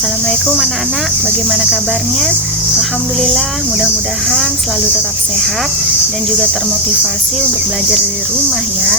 Assalamualaikum anak-anak, bagaimana kabarnya? Alhamdulillah, mudah-mudahan selalu tetap sehat dan juga termotivasi untuk belajar dari rumah ya.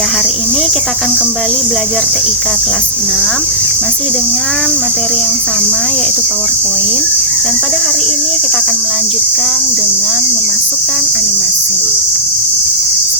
Ya, hari ini kita akan kembali belajar TIK kelas 6 masih dengan materi yang sama yaitu PowerPoint, dan pada hari ini kita akan melanjutkan dengan memasukkan animasi.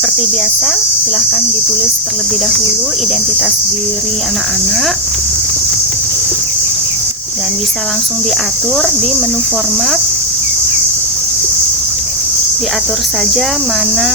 Seperti biasa, silahkan ditulis terlebih dahulu identitas diri anak-anak dan bisa langsung diatur di menu format. Diatur saja mana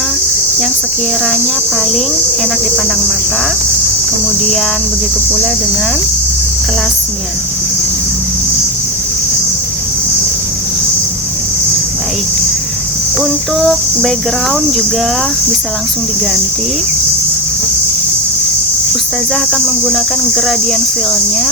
yang sekiranya paling enak dipandang mata, kemudian begitu pula dengan kelasnya. Baik, untuk background juga bisa langsung diganti. Ustazah akan menggunakan gradient fill-nya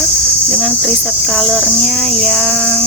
dengan preset colornya yang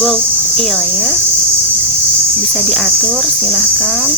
gold teal ya. Bisa diatur, silahkan.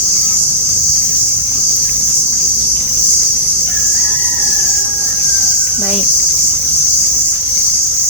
Baik,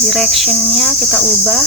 directionnya kita ubah.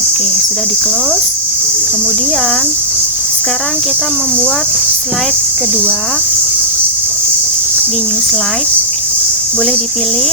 Oke, sudah di close. Kemudian sekarang kita membuat slide kedua di new slide. Boleh dipilih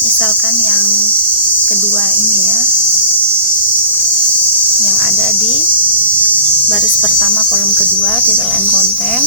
misalkan yang kedua ini ya, yang ada di baris pertama kolom kedua, title and content.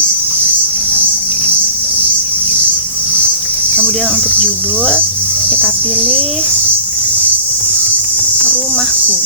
Kemudian untuk judul kita pilih rumahku.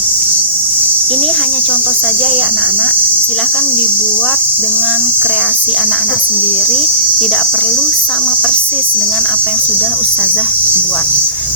Ini hanya contoh saja ya anak-anak, silahkan dibuat dengan kreasi anak-anak sendiri, tidak perlu sama persis dengan apa yang sudah ustazah buat,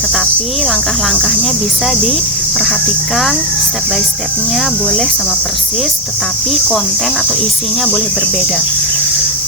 tetapi langkah-langkahnya bisa diperhatikan, step by stepnya boleh sama persis, tetapi konten atau isinya boleh berbeda.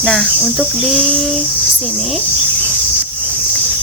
Nah, untuk di sini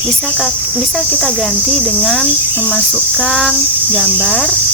bisa kita ganti dengan memasukkan gambar.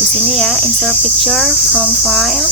Di sini ya, insert picture from file.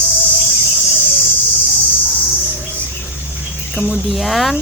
Kemudian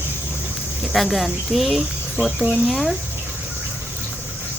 kita ganti fotonya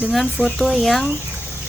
dengan foto yang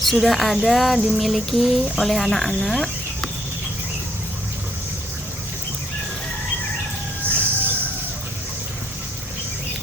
sudah ada dimiliki oleh anak-anak.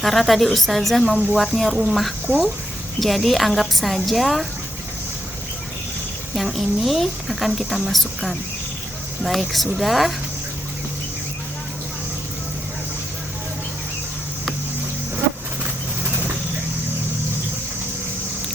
Karena tadi ustazah membuatnya rumahku, jadi anggap saja yang ini akan kita masukkan. Baik, sudah.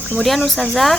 Kemudian ustazah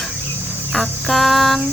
akan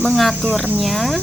mengaturnya.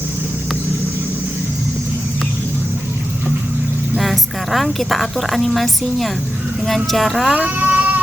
Nah, sekarang kita atur animasinya dengan cara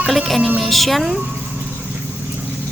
klik animation,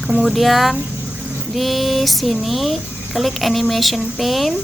kemudian di sini klik animation pane.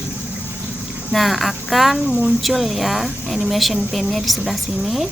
Nah, akan muncul ya animation pane-nya di sebelah sini.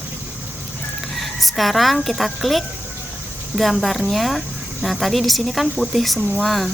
Sekarang kita klik gambarnya. Nah, tadi di sini kan putih semua.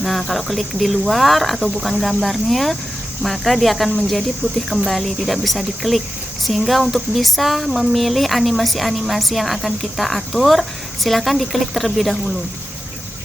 Nah, kalau klik di luar atau bukan gambarnya, maka dia akan menjadi putih kembali, tidak bisa diklik. Sehingga untuk bisa memilih animasi-animasi yang akan kita atur, silakan diklik terlebih dahulu.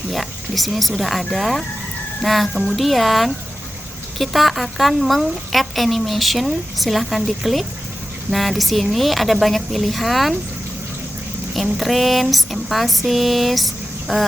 Ya, di sini sudah ada. Nah, kemudian kita akan meng-add animation, silahkan diklik. Nah, di sini ada banyak pilihan. Entrance, emphasis,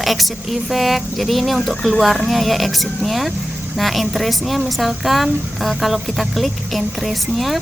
exit effect. Jadi ini untuk keluarnya ya, exitnya. Nah, entrance-nya misalkan kalau kita klik entrance-nya,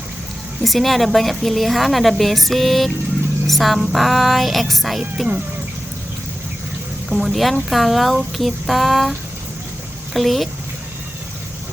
di sini ada banyak pilihan, ada basic sampai exciting. Kemudian kalau kita klik,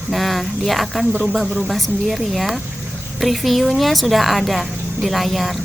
nah dia akan berubah-berubah sendiri ya. Previewnya sudah ada di layar.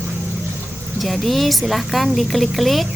Jadi silahkan diklik-klik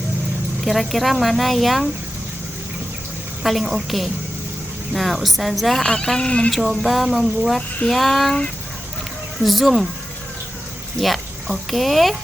kira-kira mana yang paling oke. Nah, ustazah akan mencoba membuat yang zoom. Ya, oke.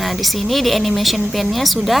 Nah, di sini di animation pane-nya sudah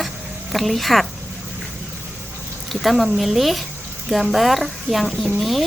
terlihat. Kita memilih gambar yang ini.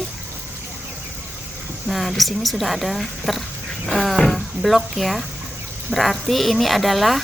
Nah, di sini sudah ada blok ya. Berarti ini adalah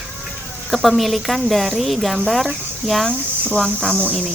kepemilikan dari gambar yang ruang tamu ini.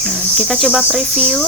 Nah, kita coba preview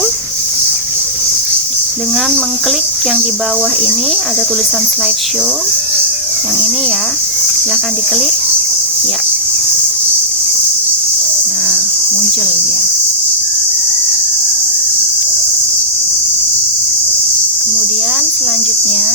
dengan mengklik yang di bawah ini, ada tulisan slideshow. Yang ini ya, silahkan diklik. Ya. Nah, muncul dia. Kemudian selanjutnya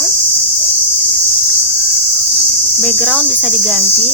background bisa diganti.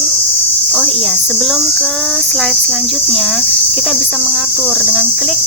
Oh iya, sebelum ke slide selanjutnya, kita bisa mengatur dengan klik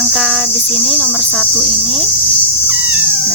angka di sini nomor 1 ini.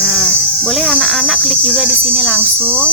Nah, boleh anak-anak klik juga di sini langsung.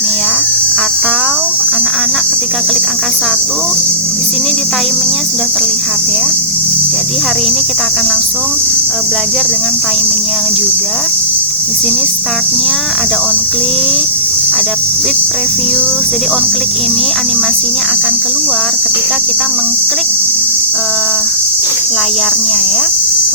Nih ya, atau anak-anak ketika klik angka 1, di sini di timingnya sudah terlihat ya. Jadi hari ini kita akan langsung belajar dengan timingnya juga. Di sini startnya ada on click, ada with preview. Jadi on click ini animasinya akan keluar ketika kita mengklik layarnya ya.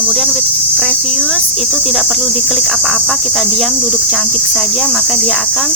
Kemudian with previews itu tidak perlu diklik apa-apa, kita diam duduk cantik saja maka dia akan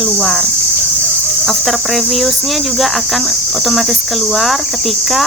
keluar. After previewsnya juga akan otomatis keluar ketika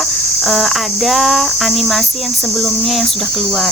ada animasi yang sebelumnya yang sudah keluar.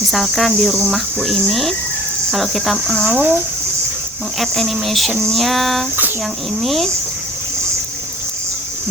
Misalkan di rumahku ini, kalau kita mau meng-add animationnya yang ini,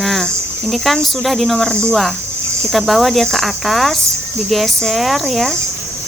nah ini kan sudah di nomor 2, kita bawa dia ke atas, digeser ya,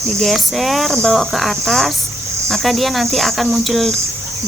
digeser bawa ke atas, maka dia nanti akan muncul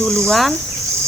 duluan.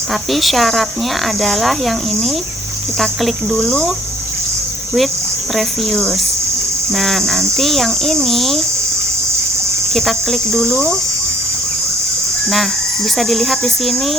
Tapi syaratnya adalah yang ini kita klik dulu with previews. Nah, nanti yang ini kita klik dulu. Nah, bisa dilihat di sini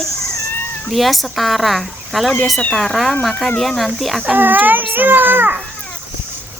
dia setara. Kalau dia setara, maka dia nanti akan muncul bersamaan.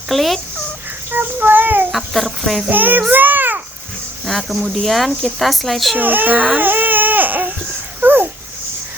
Klik after previews. Nah, kemudian kita slideshow kan.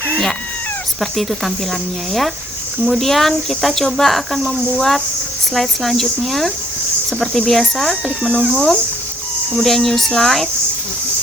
Ya, seperti itu tampilannya ya. Kemudian kita coba akan membuat slide selanjutnya. Seperti biasa, klik menu home, kemudian new slide,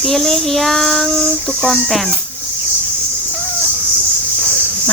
pilih yang to content.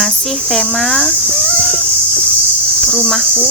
Masih tema rumahku.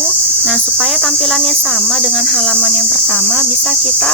Nah, supaya tampilannya sama dengan halaman yang pertama, bisa kita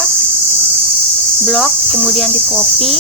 blok, kemudian di copy,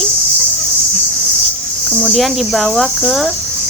kemudian dibawa ke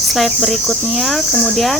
slide berikutnya, kemudian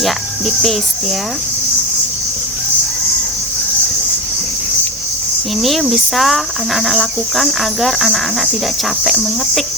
ya di paste ya. Ini bisa anak-anak lakukan agar anak-anak tidak capek mengetik.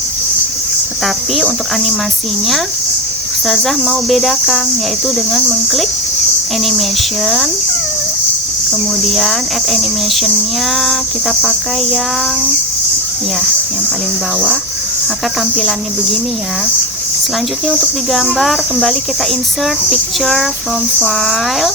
Tetapi untuk animasinya Ustazah mau bedakan, yaitu dengan mengklik animation, kemudian add animationnya kita pakai yang paling bawah, maka tampilannya begini ya. Selanjutnya untuk digambar, kembali kita insert picture from file.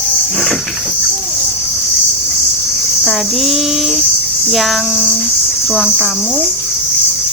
Tadi yang ruang tamu,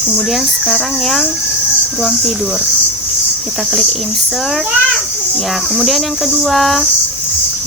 kemudian sekarang yang ruang tidur. Kita klik insert ya. Kemudian yang kedua,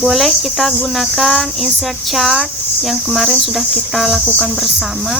boleh kita gunakan insert chart yang kemarin sudah kita lakukan bersama.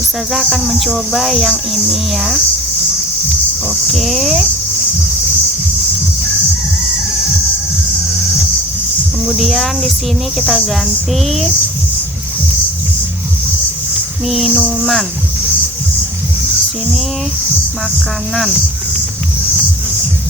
Ustazah akan mencoba yang ini ya. Oke. Kemudian di sini kita ganti minuman. Sini makanan.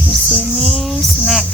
Di sini snack.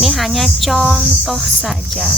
Ini hanya contoh saja.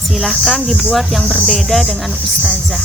Silahkan dibuat yang berbeda dengan Ustazah.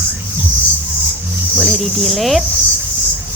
Boleh di delete.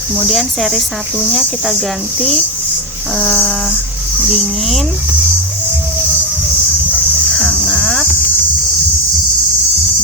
Kemudian seri satunya kita ganti dingin, hangat,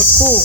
beku.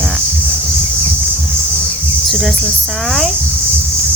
Ya, sudah selesai.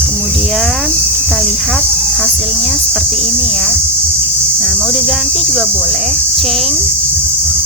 Kemudian kita lihat hasilnya seperti ini ya. Nah, mau diganti juga boleh, change.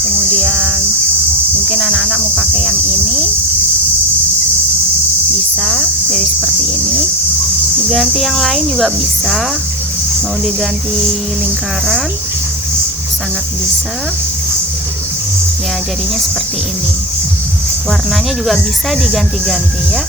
Kemudian mungkin anak-anak mau pakai yang ini, bisa jadi seperti ini. Diganti yang lain juga bisa. Mau diganti lingkaran, sangat bisa. Ya, jadinya seperti ini. Warnanya juga bisa diganti-ganti ya.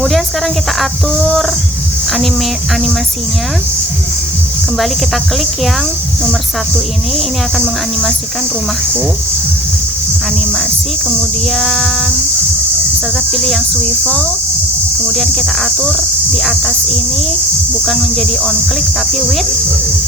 Kemudian sekarang kita atur animasinya. Kembali kita klik yang nomor 1 ini. Ini akan menganimasikan rumahku. Animasi, kemudian Ustazah pilih yang swivel. Kemudian kita atur di atas ini bukan menjadi on click tapi with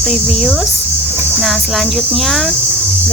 previous. Nah, selanjutnya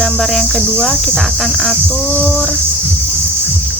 gambar yang kedua kita akan atur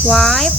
wipe.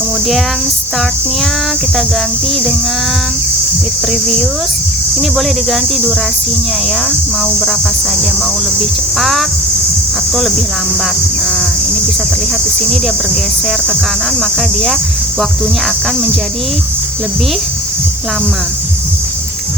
Kemudian startnya kita ganti dengan with previous. Ini boleh diganti durasinya ya, mau berapa saja, mau lebih cepat atau lebih lambat. Nah, ini bisa terlihat di sini dia bergeser ke kanan, maka dia waktunya akan menjadi lebih lama.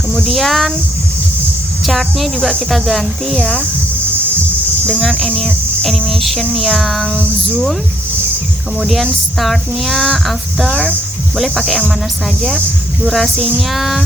Kemudian chartnya juga kita ganti ya dengan animation yang zoom. Kemudian startnya after boleh pakai yang mana saja. Durasinya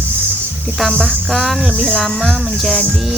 ditambahkan lebih lama menjadi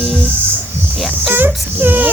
ya cukup segini.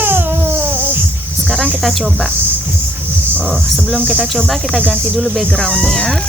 Sekarang kita coba. Sebelum kita coba kita ganti dulu backgroundnya.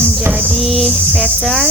Menjadi pattern.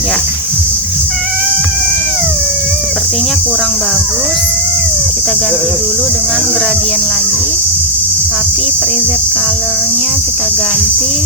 Ya, sepertinya kurang bagus. Kita ganti dulu dengan gradient lagi, tapi preset colornya kita ganti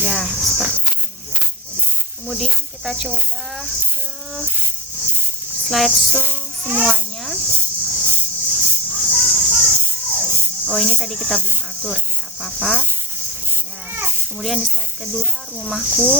ya seperti ini. Kemudian kita coba ke slideshow semuanya. Ini tadi kita belum atur, tidak apa-apa ya. Kemudian di slide kedua rumahku,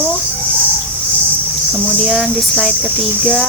kemudian di slide ketiga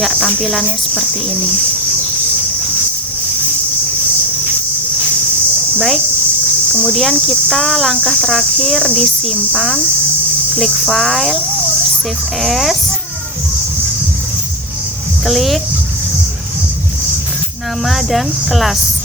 ya tampilannya seperti ini. Baik, kemudian kita langkah terakhir disimpan, klik file, save as, klik nama dan kelas,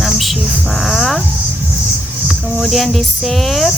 Namshifa, kemudian di save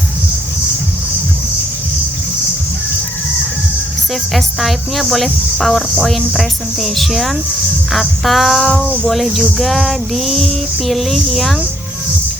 as type-nya boleh PowerPoint presentation atau boleh juga dipilih yang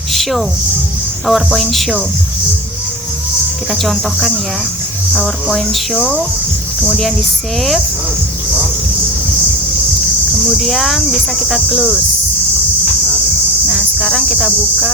show, PowerPoint show. Kita contohkan ya, PowerPoint show, kemudian di save, kemudian bisa kita close. Nah, sekarang kita buka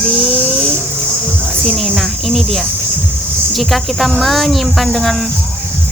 di sini. Nah, ini dia. Jika kita menyimpan dengan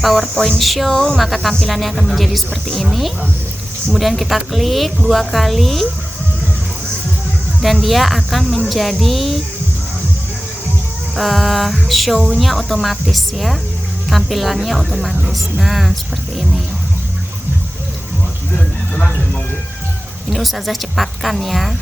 PowerPoint show, maka tampilannya akan menjadi seperti ini. Kemudian kita klik 2 kali dan dia akan menjadi show-nya otomatis ya, tampilannya otomatis. Nah, seperti ini. Ini Ustazah cepatkan ya.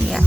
Ya.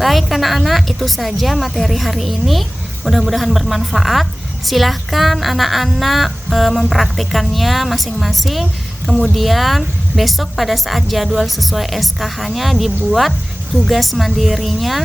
Baik anak-anak, itu saja materi hari ini. Mudah-mudahan bermanfaat. Silahkan anak-anak mempraktikannya masing-masing. Kemudian besok pada saat jadwal sesuai SKH-nya dibuat tugas mandirinya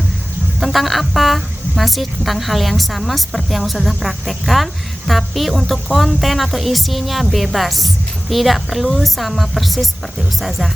tentang apa? Masih tentang hal yang sama seperti yang Ustazah praktekkan, tapi untuk konten atau isinya bebas. Tidak perlu sama persis seperti Ustazah.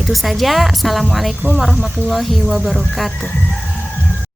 Itu saja. Assalamualaikum warahmatullahi wabarakatuh.